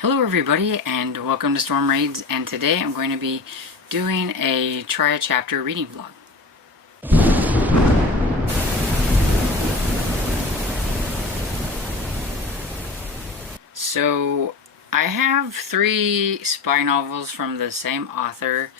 Hello everybody and welcome to Storm Raids, and today I'm going to be doing a try a chapter reading vlog. So I have 3 spy novels from the same author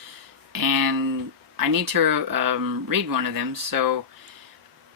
and I need to read one of them, so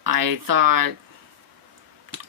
I thought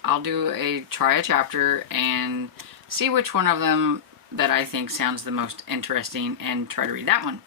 I'll do a try a chapter and see which one of them that I think sounds the most interesting and try to read that one.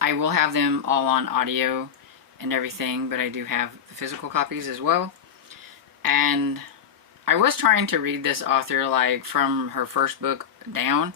I will have them all on audio and everything, but I do have the physical copies as well. And I was trying to read this author like from her first book down,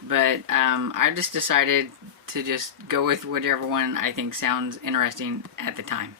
but I just decided to just go with whichever one I think sounds interesting at the time.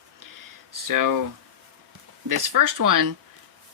So this first one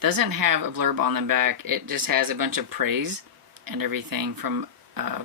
doesn't have a blurb on the back. It just has a bunch of praise and everything from I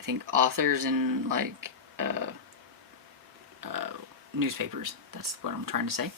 think authors and like newspapers. That's what I'm trying to say.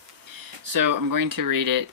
So I'm going to read it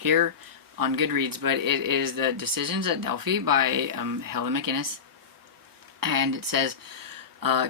here on Goodreads, but it is The Decisions at Delphi by Helen McInnes. And it says,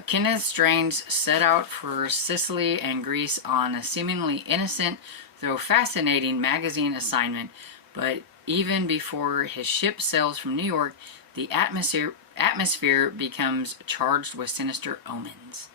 Kenneth Strange set out for Sicily and Greece on a seemingly innocent though fascinating magazine assignment, but even before his ship sails from New York, the atmosphere becomes charged with sinister omens.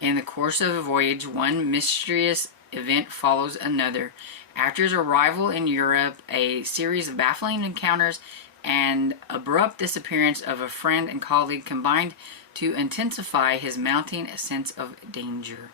In the course of the voyage, one mysterious event follows another. After his arrival in Europe, a series of baffling encounters and abrupt disappearance of a friend and colleague combined to intensify his mounting sense of danger.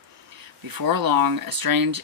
Before long, Strange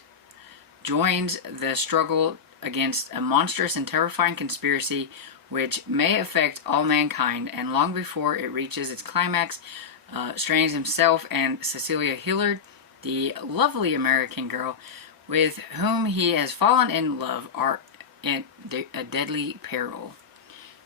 joins the struggle against a monstrous and terrifying conspiracy which may affect all mankind, and long before it reaches its climax, Strange himself and Cecilia Hillard, the lovely American girl with whom he has fallen in love, are in a deadly peril.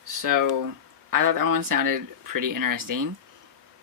So I thought that one sounded pretty interesting,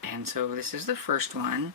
and so this is the first one,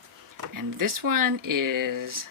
and this one is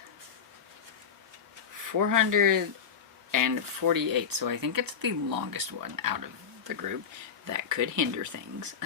448, so I think it's the longest one out of the group. That could hinder things.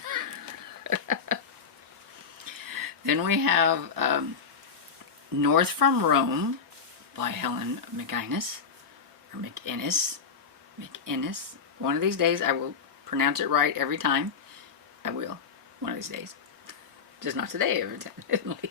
Then we have North from Rome by Helen McInnes, or McInnes. One of these days I will pronounce it right every time. I will, one of these days. Just not today, evidently.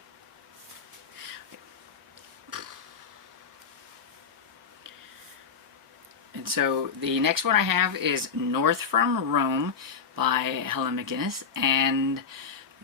And so the next one I have is North from Rome by Helen McInnes, and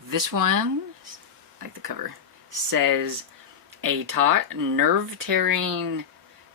this one, like the cover, says a taut, nerve-tearing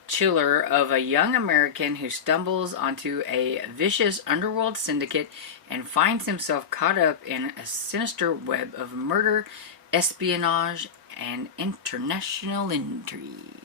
chiller of a young American who stumbles onto a vicious underworld syndicate and finds himself caught up in a sinister web of murder, espionage, and international intrigue.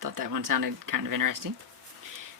Thought that one sounded kind of interesting.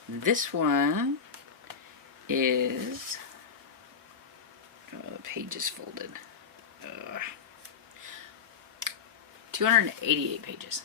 This one is the page is folded. 288 pages.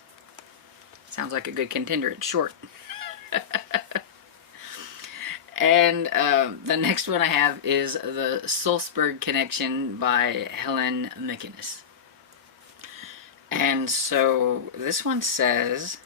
Sounds like a good contender. It's short. And the next one I have is The Salzburg Connection by Helen McInnes. And so this one says,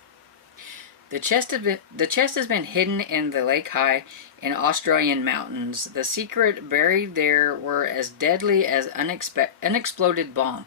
The chest has been hidden in the lake high in Australian mountains. The secret buried there were as deadly as unexploded bomb.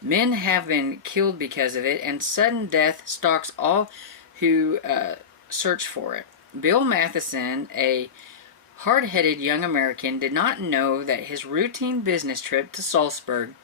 Men have been killed because of it, and sudden death stalks all who search for it. Bill Matheson, a hard-headed young American, did not know that his routine business trip to Salzburg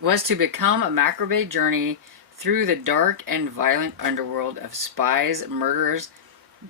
was to become a macabre journey through the dark and violent underworld of spies, murderers.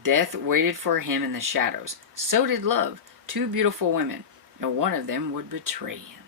Death waited for him in the shadows. So did love. 2 beautiful women, and one of them would betray him.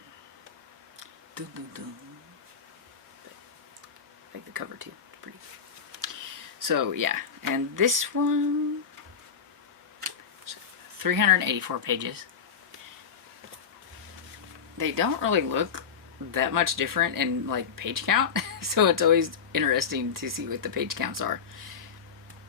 Dun, dun, dun. I like the cover too. It's pretty. So yeah, and this one, 384 pages. They don't really look that much different in like page count, so it's always interesting to see what the page counts are,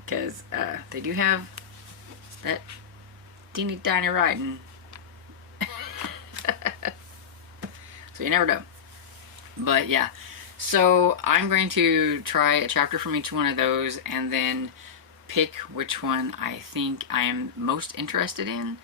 because they do have that teeny tiny writing. So you never know. But yeah, so I'm going to try a chapter from each one of those and then pick which one I think I am most interested in,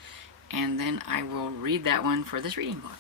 and then I will read that one for this reading vlog.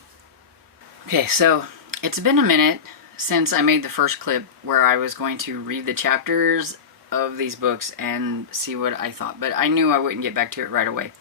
Okay, so it's been a minute since I made the first clip where I was going to read the chapters of these books and see what I thought, but I knew I wouldn't get back to it right away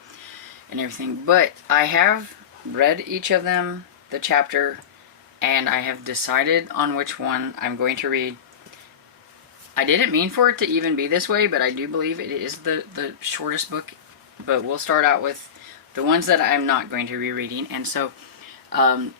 and everything. But I have read each of them, the chapter, and I have decided on which one I'm going to read. I didn't mean for it to even be this way, but I do believe it is the shortest book. But we'll start out with the ones that I'm not going to be reading. And so,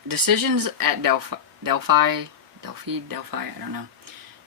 Decisions at Delphi, I don't know,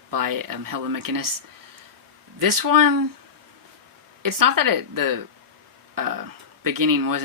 by Helen McInnes. This one, it's not that the beginning was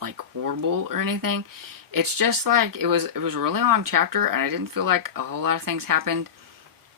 like horrible or anything. It's just like it was a really long chapter, and I didn't feel like a whole lot of things happened,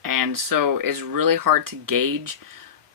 and so it's really hard to gauge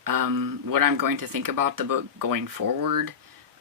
what I'm going to think about the book going forward.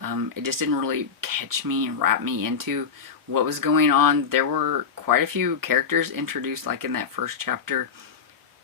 It just didn't really catch me and wrap me into what was going on. There were quite a few characters introduced, like in that first chapter,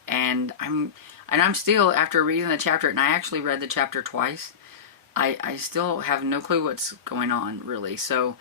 and I'm still, after reading the chapter, and I actually read the chapter twice, I still have no clue what's going on, really. So,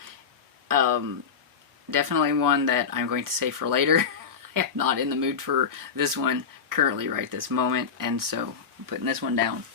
definitely one that I'm going to save for later. I am not in the mood for this one currently right this moment, and so I'm putting this one down.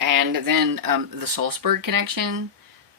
And then The Salzburg Connection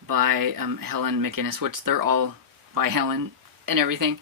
by Helen McInnes, which they're all by Helen and everything.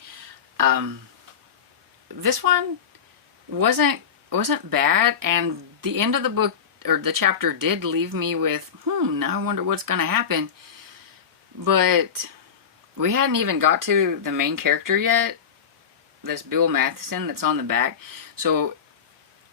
This one wasn't bad, and the end of the book, or the chapter, did leave me with, now I wonder what's going to happen. But we hadn't even got to the main character yet, this Bill Matheson that's on the back. So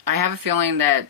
I have a feeling that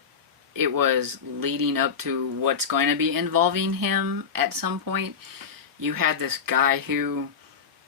it was leading up to what's going to be involving him at some point. You had this guy who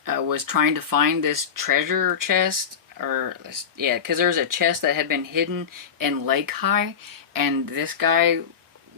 was trying to find this treasure chest, because there was a chest that had been hidden in Lake High, and this guy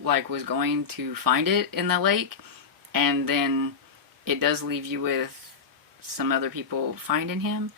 was going to find it in the lake, and then it does leave you with some other people finding him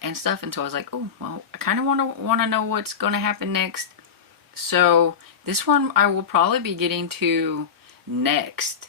and stuff. And so I was like, oh, well, I kind of want to know what's going to happen next. So this one I will probably be getting to next.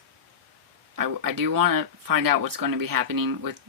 I do want to find out what's going to be happening with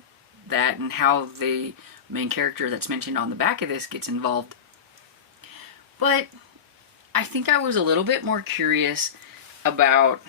that and how the main character that's mentioned on the back of this gets involved. But I think I was a little bit more curious about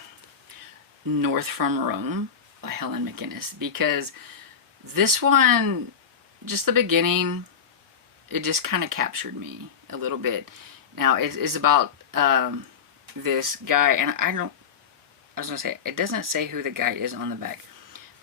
North from Rome by Helen McInnes, because this one, just the beginning, it just kind of captured me a little bit. Now, it is about this guy, and it doesn't say who the guy is on the back,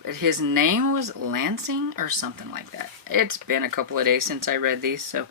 but his name was Lansing or something like that. It's been a couple of days since I read these, so,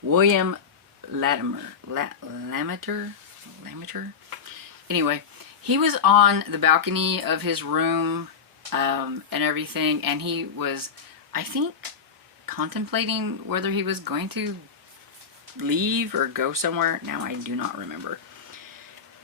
William Latimer. Anyway, he was on the balcony of his room and everything, and he was, I think, contemplating whether he was going to leave or go somewhere. Now I do not remember,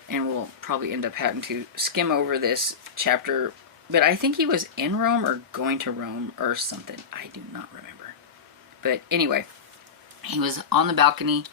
and we'll probably end up having to skim over this chapter, but I think he was in Rome or going to Rome or something. I do not remember. But anyway, he was on the balcony,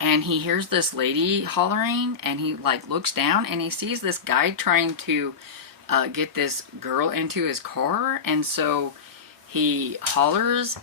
and he hears this lady hollering, and he looks down, and he sees this guy trying to get this girl into his car, and so he hollers,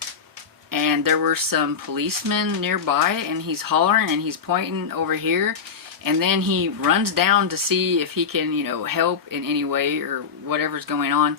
and there were some policemen nearby, and he's hollering and he's pointing over here, and then he runs down to see if he can, help in any way or whatever's going on.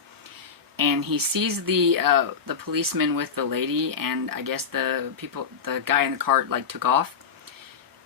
And he sees the policeman with the lady, and I guess the guy in the cart took off.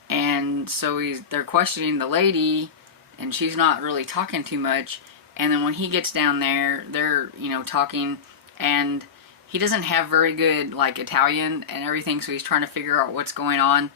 And so they're questioning the lady, and she's not really talking too much. And then when he gets down there, they're, talking, and he doesn't have very good, Italian and everything, so he's trying to figure out what's going on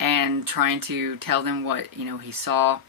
and trying to tell them what, he saw.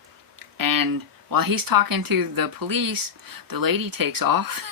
And while he's talking to the police, the lady takes off.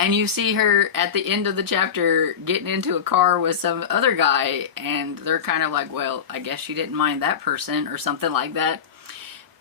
And you see her at the end of the chapter getting into a car with some other guy, and they're kind of like, well, I guess she didn't mind that person or something like that.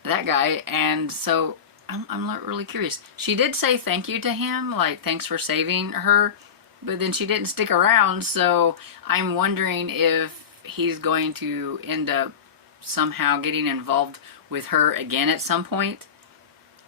That guy. And so I'm not really curious. She did say thank you to him, like thanks for saving her, but then she didn't stick around. So I'm wondering if he's going to end up somehow getting involved with her again at some point.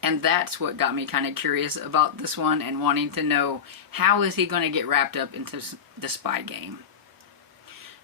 And that's what got me kind of curious about this one and wanting to know how is he going to get wrapped up into the spy game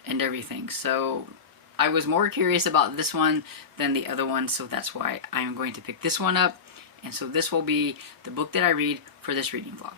and everything. So I was more curious about this one than the other one, so that's why I'm going to pick this one up. And so this will be the book that I read for this reading vlog.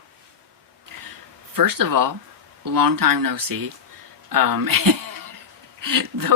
First of all, long time no see. Though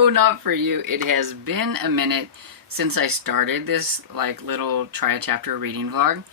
not for you, it has been a minute since I started this like little try a chapter reading vlog.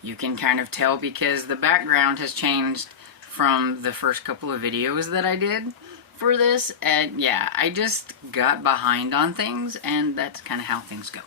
You can kind of tell because the background has changed from the first couple of videos that I did for this, and yeah, I just got behind on things, and that's kind of how things go.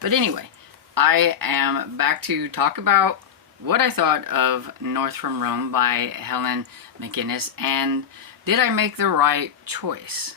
But anyway, I am back to talk about what I thought of North from Rome by Helen McInnes, and did I make the right choice?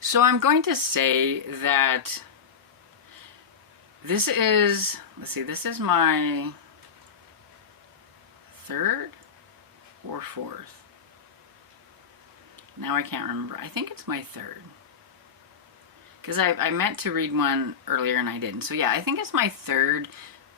So I'm going to say that this is, let's see, this is my third or fourth. Now I can't remember. I think it's my third. Because I meant to read one earlier and I didn't. So yeah, I think it's my third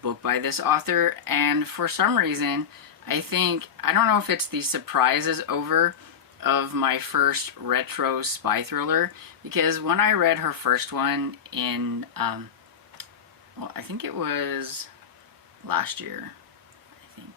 book by this author. And for some reason, I don't know if it's the surprise is over of my first retro spy thriller. Because when I read her first one in, well, I think it was last year, I think.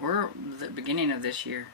Or the beginning of this year.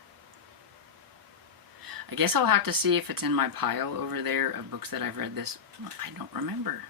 I guess I'll have to see if it's in my pile over there of books that I've read this. I don't remember.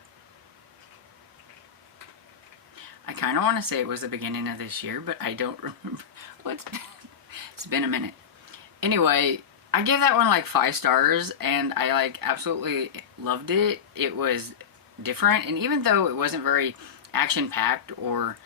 I kind of want to say it was the beginning of this year, but I don't remember. It's been a minute. Anyway, I gave that one like 5 stars, and I like absolutely loved it. It was different, and even though it wasn't very action-packed or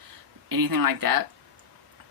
anything like that,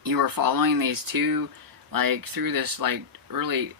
you were following these two like through this like really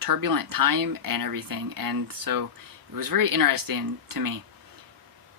turbulent time and everything, and so it was very interesting to me.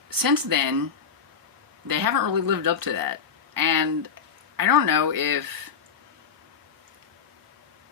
Since then, they haven't really lived up to that, and I don't know if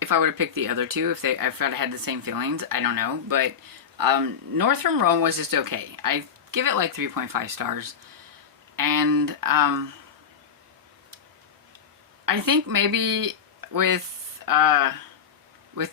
I would have picked the other two if I'd had the same feelings. I don't know, but North from Rome was just okay. I give it like 3.5 stars, and I think maybe with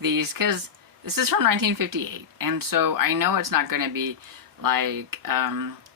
these, because this is from 1958, and so I know it's not going to be like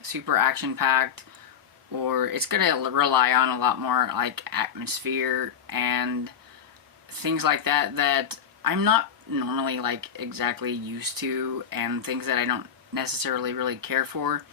super action-packed, or it's going to rely on a lot more like atmosphere and things like that that I'm not normally like exactly used to, and things that I don't necessarily really care for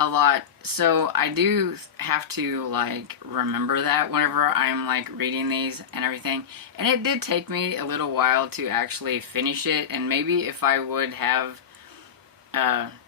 a lot. So I do have to like remember that whenever I'm like reading these and everything. And it did take me a little while to actually finish it, and maybe if I would have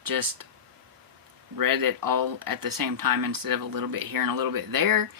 just read it all at the same time instead of a little bit here and a little bit there,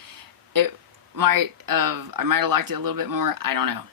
I might have liked it a little bit more. I don't know.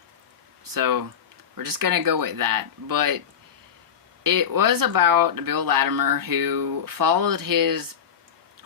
So we're just gonna go with that. But it was about Bill Latimer, who followed his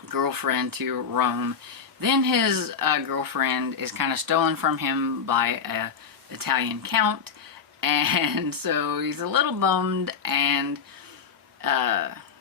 girlfriend to Rome. Then his girlfriend is kind of stolen from him by an Italian count, and so he's a little bummed, and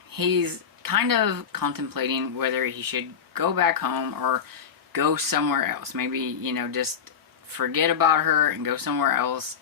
he's kind of contemplating whether he should go back home or go somewhere else. Maybe, you know, just forget about her and go somewhere else.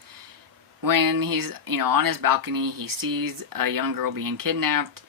When he's, you know, on his balcony, he sees a young girl being kidnapped.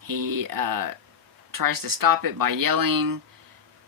He tries to stop it by yelling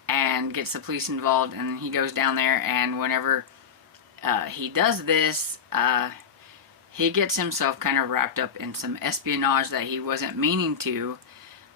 and gets the police involved, and he goes down there, and whenever he does this, he gets himself kind of wrapped up in some espionage that he wasn't meaning to,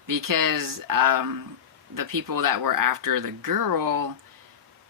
because the people that were after the girl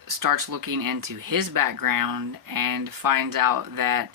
starts looking into his background and finds out that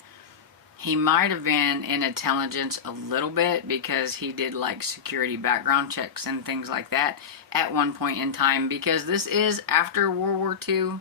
he might have been in intelligence a little bit, because he did like security background checks and things like that at one point in time, because this is after World War II.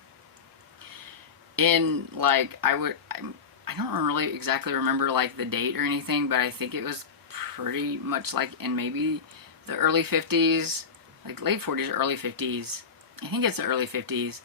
in like I don't really exactly remember like the date or anything, but I think it was pretty much like in maybe the early 50s, like late 40s, early 50s. I think it's the early 50s.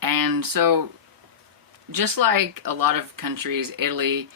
And so just like a lot of countries, Italy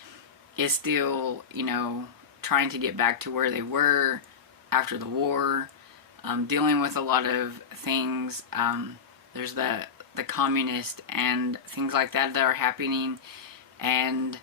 is still, you know, trying to get back to where they were after the war, dealing with a lot of things. There's the communist and things like that are happening, and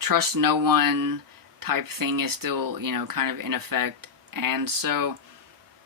trust no one type thing is still, you know, kind of in effect. And so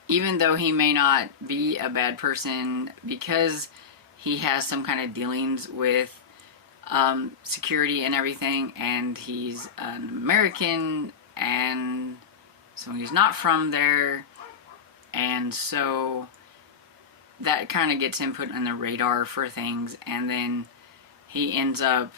even though he may not be a bad person, because he has some kind of dealings with security and everything, and he's an American, and so he's not from there, and so that kind of gets him put on the radar for things, and then he ends up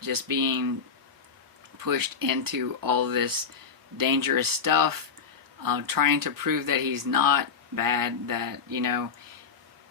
just being pushed into all this dangerous stuff, trying to prove that he's not bad, that, you know,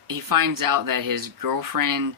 he finds out that his girlfriend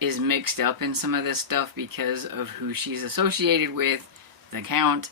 is mixed up in some of this stuff because of who she's associated with, the Count.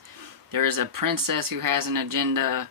There is a princess who has an agenda.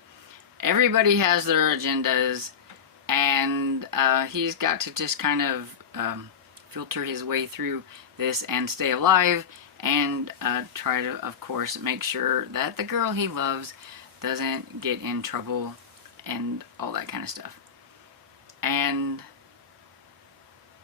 Everybody has their agendas, and he's got to just kind of filter his way through this and stay alive, and try to, of course, make sure that the girl he loves doesn't get in trouble and all that kind of stuff. And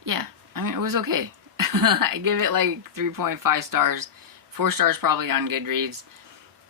yeah, I mean, it was okay. I give it like 3.5 stars, 4 stars probably on Goodreads,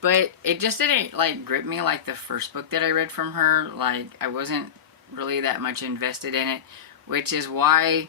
but it just didn't like grip me like the first book that I read from her. Like, I wasn't really that much invested in it, which is why,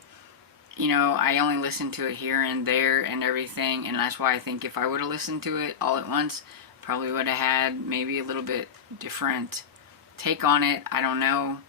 you know, I only listened to it here and there and everything, and that's why I think if I would have listened to it all at once, probably would have had maybe a little bit different take on it. I don't know.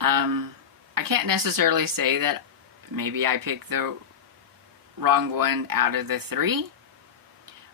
I can't necessarily say that maybe I picked the wrong one out of the 3,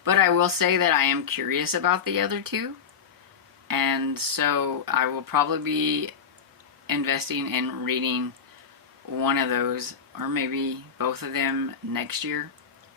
but I will say that I am curious about the other 2, and so I will probably be investing in reading one of those, or maybe both of them, next year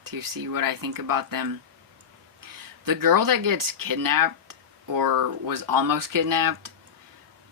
to see what I think about them. The girl that gets kidnapped, or was almost kidnapped,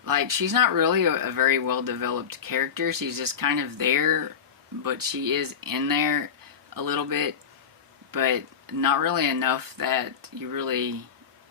like, she's not really a very well developed character. She's just kind of there, but she is in there a little bit, but not really enough that you really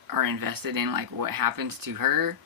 are invested in like what happens to her.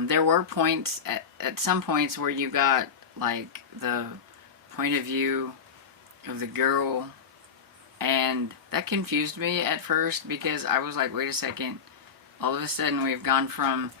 There were points at some points where you got like the point of view of the girl, and that confused me at first because I was like, wait a second, all of a sudden we've gone from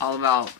all about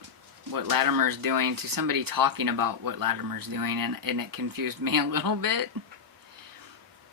what Latimer's doing to somebody talking about what Latimer's doing, and it confused me a little bit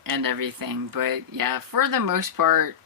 and everything. But yeah, for the most part,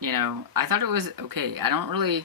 you know, I thought it was okay. I don't really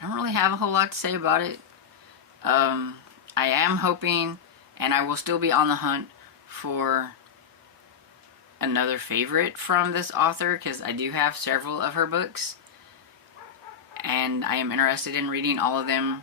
have a whole lot to say about it. I am hoping, and I will still be on the hunt for another favorite from this author, because I do have several of her books, and I am interested in reading all of them.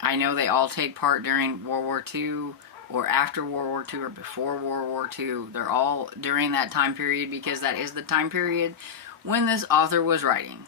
I know they all take part during World War II, or after World War II, or before World War II. They're all during that time period, because that is the time period when this author was writing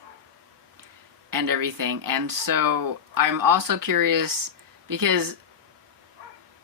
and everything. And so I'm also curious, because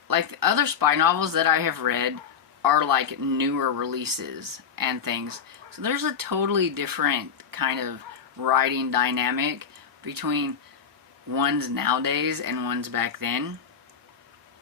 like the other spy novels that I have read are like newer releases and things, so there's a totally different kind of writing dynamic between ones nowadays and ones back then.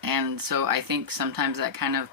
And so I think sometimes that kind of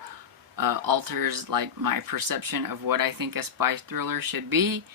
alters like my perception of what I think a spy thriller should be,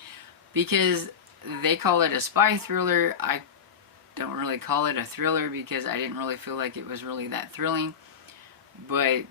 because they call it a spy thriller. I don't really call it a thriller because I didn't really feel like it was really that thrilling. But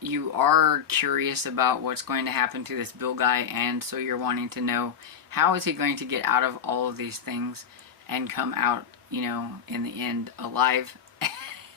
you are curious about what's going to happen to this Bill guy, and so you're wanting to know how is he going to get out of all of these things and come out, you know, in the end alive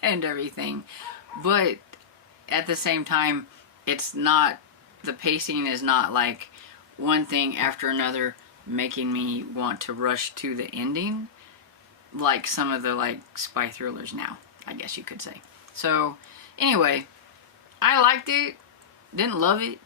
and everything. But at the same time, it's not, the pacing is not like one thing after another making me want to rush to the ending like some of the like spy thrillers now, I guess you could say. So anyway, I liked it. Didn't love it,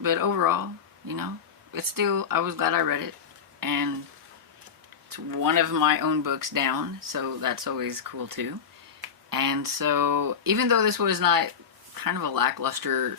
but overall, you know, it's still, I was glad I read it. And it's one of my own books down, so that's always cool too. And so, even though this was not kind of a lackluster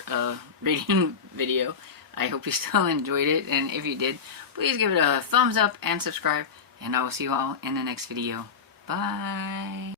reading video, I hope you still enjoyed it. And if you did, please give it a thumbs up and subscribe. And I will see you all in the next video. Bye!